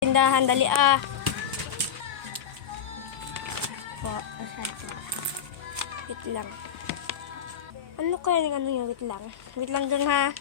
Tindahan, dali ah. Po, Wait lang. Ano kaya yung ano yung wait lang? Wait lang dun ha.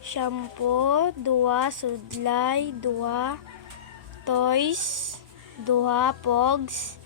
Shampoo, 2, sudlay, 2, toys, 2, pogs,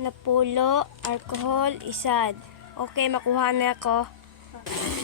napulo, alcohol, isad. Okay, makuha na ako.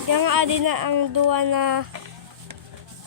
Yung adi na ang 2 na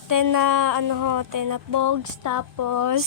10 na ano ho, 10 na pogs, tapos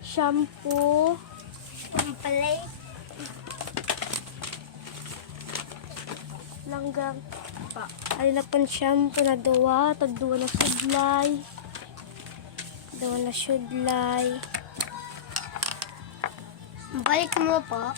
shampoo, palay. langgang ay na pan shampoo na 2, tag 2 na sudlay. 2 na sudlay. Balik mo po.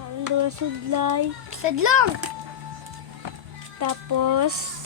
Ang 2 na sudlay. Sadlong! Tapos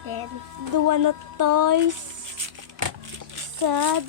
Then, 2 na toys. Sad.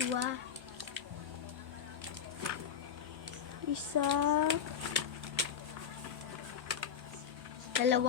2. Isa. 2. 2.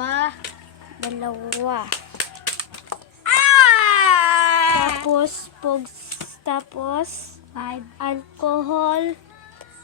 Ah! Tapos pogs. Tapos 5. alcohol.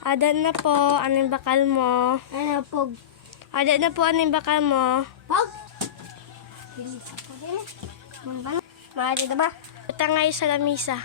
Ada na po. Anong bakal mo? Ano, pog? Ada na po. Anong bakal mo? Pog? Bilis ako din. Maaari na ba? Punta ngayon sa lamisa.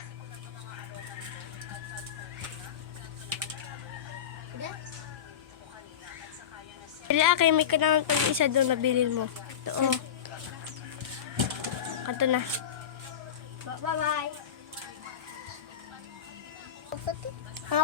Wala kay may ka naman pag isa doon na bilhin mo. Ito oh. Kanto na. Bye-bye.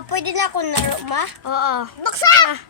Pwede na ako laro, ma? Oo. Baksa!